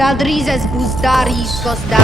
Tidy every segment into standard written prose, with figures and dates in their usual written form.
Zaldrizes buzdaris gosdau.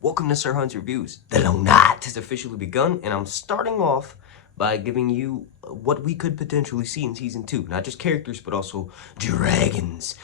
Welcome to Sir Hunt's Reviews. The long night has officially begun, and I'm starting off by giving you what we could potentially see in Season 2. Not just characters, but also dragons.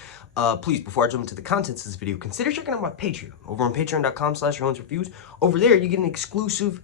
Please, before I jump into the contents of this video, consider checking out my Patreon. Over on patreon.com/SirHuntsReviews. Over there, you get an exclusive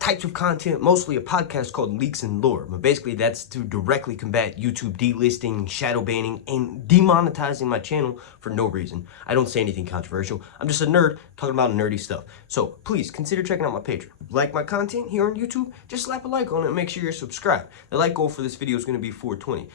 types of content, mostly a podcast called Leaks and Lore. But basically, that's to directly combat YouTube delisting, shadow banning, and demonetizing my channel for no reason. I don't say anything controversial. I'm just a nerd talking about nerdy stuff. So please consider checking out my Patreon. Like my content here on YouTube, just slap a like on it and make sure you're subscribed. The like goal for this video is going to be 420.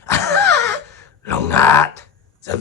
Long night. Now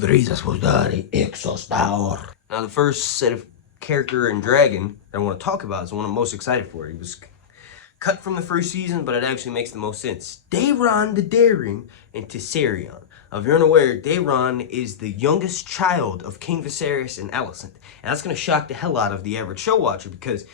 the first set of character and dragon that I want to talk about is the one I'm most excited for. He was cut from the first season, but it actually makes the most sense. Daeron the Daring and Tessarion. Now, if you're unaware, Daeron is the youngest child of King Viserys and Alicent. And that's going to shock the hell out of the average show watcher because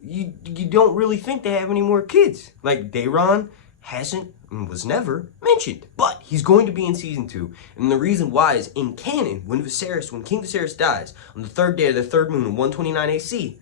you don't really think they have any more kids. Like, Daeron hasn't and was never mentioned, but he's going to be in Season 2. And the reason why is in canon, when King Viserys dies on the third day of the third moon of 129 AC,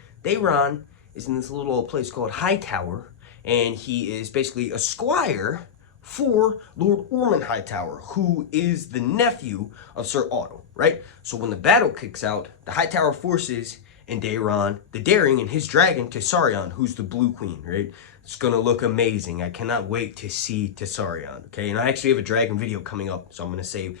Daeron is in this little old place called Hightower, and he is basically a squire for Lord Ormond Hightower, who is the nephew of Sir Otto, right? So when the battle kicks out, the Hightower forces and Daeron the Daring and his dragon Tessarion, who's the Blue Queen, right? It's gonna look amazing. I cannot wait to see Tessarion, okay? And I actually have a dragon video coming up, so I'm gonna save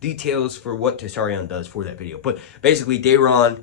details for what Tessarion does for that video. But basically, Daeron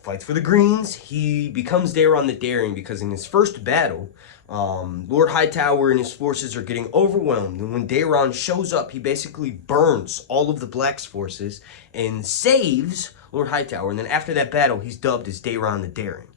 fights for the Greens. He becomes Daeron the Daring because in his first battle, Lord Hightower and his forces are getting overwhelmed. And when Daeron shows up, he basically burns all of the Black's forces and saves Lord Hightower. And then after that battle, he's dubbed as Daeron the Daring.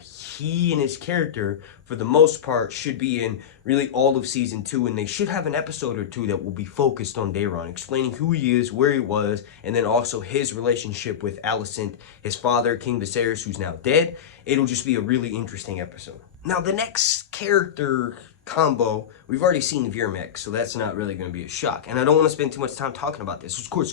He and his character, for the most part, should be in really all of Season 2, and they should have an episode or two that will be focused on Daeron, explaining who he is, where he was, and then also his relationship with Alicent, his father, King Viserys, who's now dead. It'll just be a really interesting episode. Now, the next character combo, we've already seen Velaryon, so that's not really going to be a shock. And I don't want to spend too much time talking about this. Of course,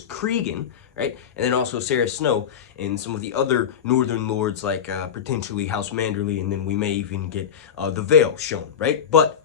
Cregan, right? And then also Sarah Snow and some of the other northern lords like potentially House Manderly, and then we may even get the Vale shown, right? But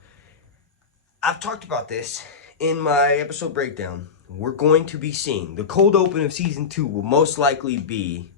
I've talked about this in my episode breakdown. We're going to be seeing the cold open of Season 2 will most likely be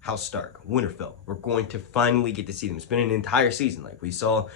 House Stark, Winterfell. We're going to finally get to see them. It's been an entire season. Like we saw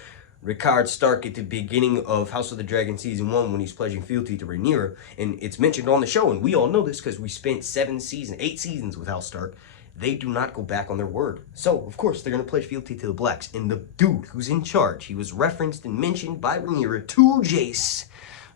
Rickard Stark at the beginning of House of the Dragon Season 1 when he's pledging fealty to Rhaenyra, and it's mentioned on the show, and we all know this because we spent 8 seasons with House Stark. They do not go back on their word. So, of course, they're going to pledge fealty to the Blacks, and the dude who's in charge, he was referenced and mentioned by Rhaenyra to Jace,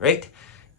right?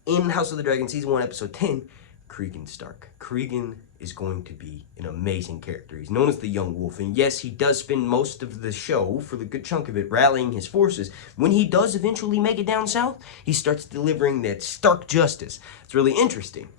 In House of the Dragon Season 1, Episode 10, Cregan Stark. Cregan is going to be an amazing character. He's known as the Young Wolf, and yes, he does spend most of the show, for the good chunk of it, rallying his forces. When he does eventually make it down south, he starts delivering that Stark justice. It's really interesting.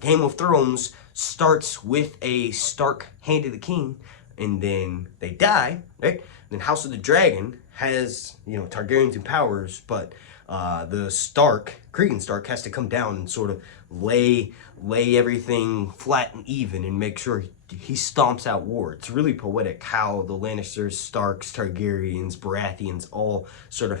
Game of Thrones starts with a Stark hand to the king, and then they die, right? Then House of the Dragon has, Targaryens and powers, but the Cregan Stark has to come down and sort of lay everything flat and even and make sure he stomps out war. It's really poetic how the Lannisters, Starks, Targaryens, Baratheons all sort of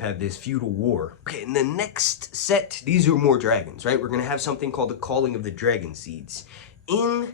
have this feudal war. Okay, in the next set, these are more dragons, right? We're going to have something called the Calling of the Dragon Seeds. In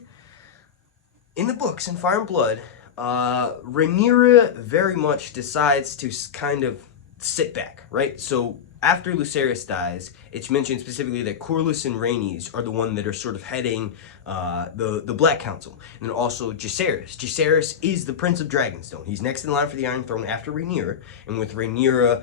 the books, in Fire and Blood, Rhaenyra very much decides to kind of sit back, right? So after Lucerys dies, it's mentioned specifically that Corlys and Rhaenys are the one that are sort of heading the Black Council. And then also Jacaerys. Jacaerys is the Prince of Dragonstone. He's next in line for the Iron Throne after Rhaenyra. And with Rhaenyra,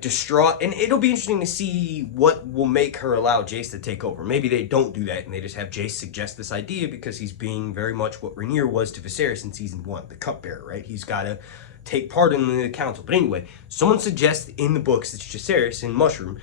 distraught, and it'll be interesting to see what will make her allow Jace to take over. Maybe they don't do that and they just have Jace suggest this idea because he's being very much what Rhaenyra was to Viserys in Season 1, the cupbearer, right? He's got to take part in the council. But anyway, someone suggests in the books it's Jacaerys in Mushroom.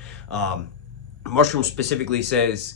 Mushroom specifically says,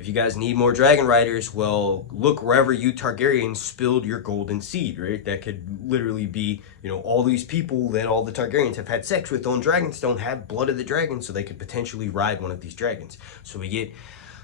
if you guys need more dragon riders, well, look wherever you Targaryens spilled your golden seed, right? That could literally be, all these people that all the Targaryens have had sex with on Dragonstone have blood of the dragon, so they could potentially ride one of these dragons. So we get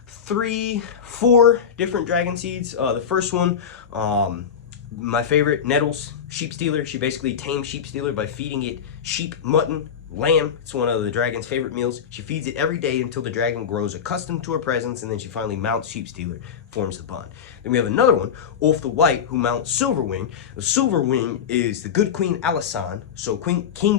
4 different dragon seeds. The first one, my favorite, Nettles, sheep stealer. She basically tames sheep stealer by feeding it sheep, mutton, lamb. It's one of the dragon's favorite meals. She feeds it every day until the dragon grows accustomed to her presence, and then she finally mounts sheep stealer, forms the bond. Then we have another one, Ulf the White, who mounts Silverwing. The Silverwing is the good Queen Alysanne, so King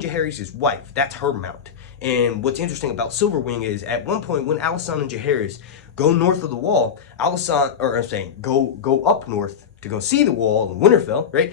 Jaehaerys' wife. That's her mount. And what's interesting about Silverwing is at one point when Alysanne and Jaehaerys go north of the wall, go up north to go see the wall in Winterfell, right?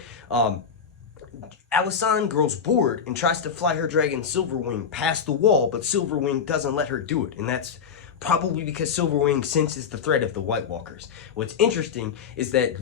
Alysanne grows bored and tries to fly her dragon Silverwing past the wall, but Silverwing doesn't let her do it, and that's probably because Silverwing senses the threat of the White Walkers. What's interesting is that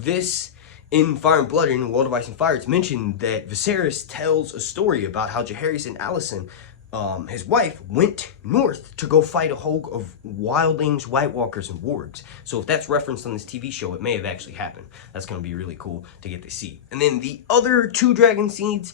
in Fire and Blood, in World of Ice and Fire, it's mentioned that Viserys tells a story about how Jaehaerys and Alysanne, his wife, went north to go fight a hogue of wildlings, White Walkers, and wargs. So if that's referenced on this TV show, it may have actually happened. That's going to be really cool to get to see. And then the other 2 dragon seeds,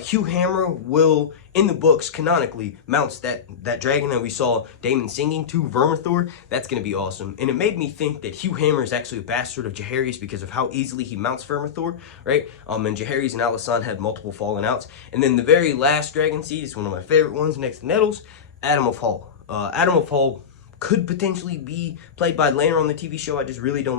Hugh Hammer will, in the books, canonically, mounts that dragon that we saw Daemon singing to, Vermithor. That's going to be awesome. And it made me think that Hugh Hammer is actually a bastard of Jaehaerys because of how easily he mounts Vermithor, right? And Jaehaerys and Alysanne had multiple fallen outs. And then the very last dragon seed is one of my favorite ones next to Nettles, Adam of Hall. Adam of Hall could potentially be played by Lanner on the TV show. I just really don't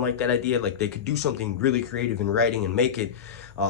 like that idea. Like, they could do something really creative in writing and make it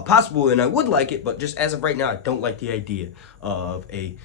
possible, and I would like it, but just as of right now, I don't like the idea of a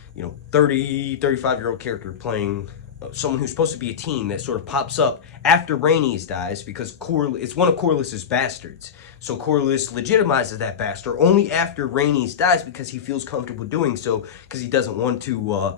35-year-old character playing someone who's supposed to be a teen that sort of pops up after Rhaenys dies, because it's one of Corlys's bastards. So Corlys legitimizes that bastard only after Rhaenys dies because he feels comfortable doing so, because he doesn't want to,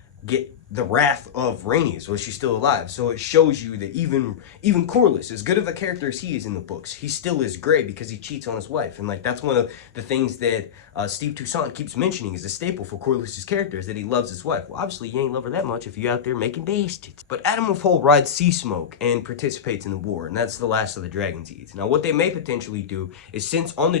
get the wrath of Rhaenys while she's still alive. So it shows you that even Corlys, as good of a character as he is in the books, he still is gray because he cheats on his wife. And like, that's one of the things that Steve Toussaint keeps mentioning is a staple for Corlys's character, is that he loves his wife. Well, obviously you ain't love her that much if you're out there making bastards. But Adam of Hall rides Sea Smoke and participates in the war, and that's the last of the dragon seeds. Now what they may potentially do is, since on the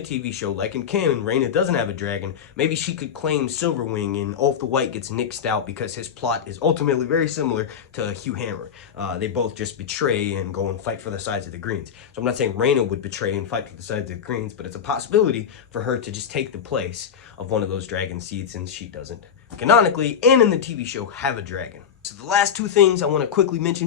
TV show, like in canon, Rhaena doesn't have a dragon, maybe she could claim Silverwing and Ulf the White gets nixed out because his plot is ultimately very similar to Hugh Hammer. They both just betray and go and fight for the sides of the Greens. So I'm not saying Rhaena would betray and fight for the sides of the Greens, but it's a possibility for her to just take the place of one of those dragon seeds, since she doesn't canonically and in the TV show have a dragon. So the last 2 things I want to quickly mention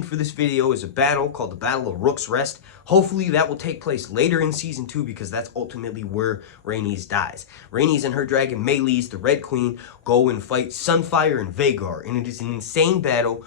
for this video is a battle called the Battle of Rook's Rest. Hopefully that will take place later in Season 2, because that's ultimately where Rhaenys dies. Rhaenys and her dragon Meleys, the Red Queen, go and fight Sunfire and Vhagar, and it is an insane battle.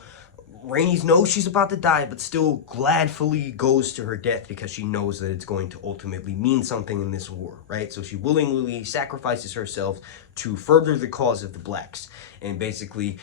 Rhaenys knows she's about to die, but still gladfully goes to her death because she knows that it's going to ultimately mean something in this war, right? So she willingly sacrifices herself to further the cause of the Blacks. And basically,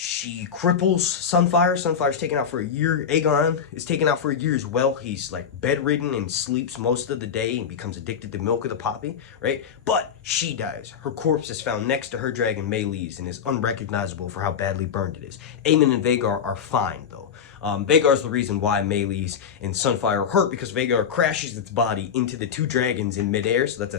she cripples Sunfire. Sunfire's taken out for a year. Aegon is taken out for a year as well. He's like bedridden and sleeps most of the day and becomes addicted to milk of the poppy, right? But she dies. Her corpse is found next to her dragon Meleys and is unrecognizable for how badly burned it is. Aemon and Vhagar are fine though. Vhagar's the reason why Meleys and Sunfire are hurt, because Vhagar crashes its body into the 2 dragons in midair, so that's a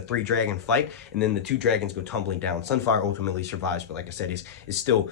3-dragon fight, and then the 2 dragons go tumbling down. Sunfire ultimately survives, but like I said, is still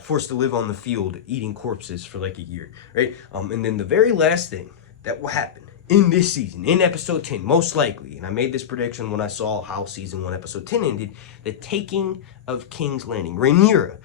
forced to live on the field eating corpses for like a year, right? And then the very last thing that will happen in this season, in episode 10, most likely, and I made this prediction when I saw how season 1 episode 10 ended, the taking of King's Landing. Rhaenyra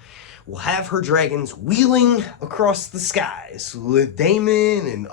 will have her dragons wheeling across the skies with Daemon and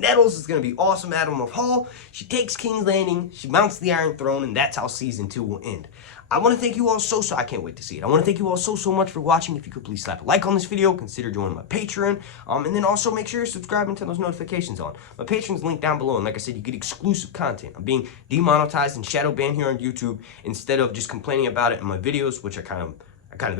Nettles. Is going to be awesome. Adam of Hall, she takes King's Landing, she mounts the Iron Throne, and that's how season 2 will end. I want to thank you all so I can't wait to see it. I want to thank you all so much for watching. If you could please slap a like on this video, consider joining my Patreon, and then also make sure you're subscribing and turn those notifications on. My Patreon's linked down below, and like I said, you get exclusive content. I'm being demonetized and shadow banned here on YouTube instead of just complaining about it in my videos, which I kind of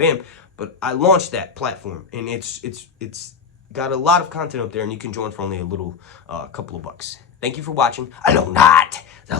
am. But I launched that platform, and it's got a lot of content up there, and you can join for only a little couple of bucks. Thank you for watching. AnaaaRodarte, the